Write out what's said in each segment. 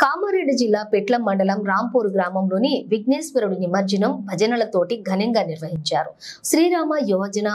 కామారెడ్డి జిల్లా పెట్ల మండలం రాంపూర్ గ్రామంలోని విఘ్నేశ్వరుడి నిమజ్జనం భజనలతోటి ఘనంగా నిర్వహించారు. శ్రీరామ యువజన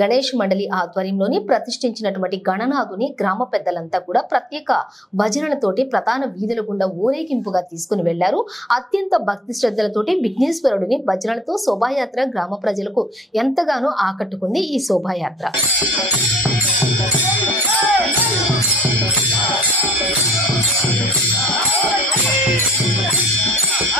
గణేష్ మండలి ఆధ్వర్యంలోని ప్రతిష్ఠించినటువంటి గణనాథుని గ్రామ పెద్దలంతా కూడా ప్రత్యేక భజనలతోటి ప్రధాన వీధుల గుండా ఊరేగింపుగా తీసుకుని వెళ్లారు. అత్యంత భక్తి శ్రద్ధలతోటి విఘ్నేశ్వరుడిని భజనలతో శోభాయాత్ర గ్రామ ప్రజలకు ఎంతగానో ఆకట్టుకుంది. ఈ శోభాయాత్ర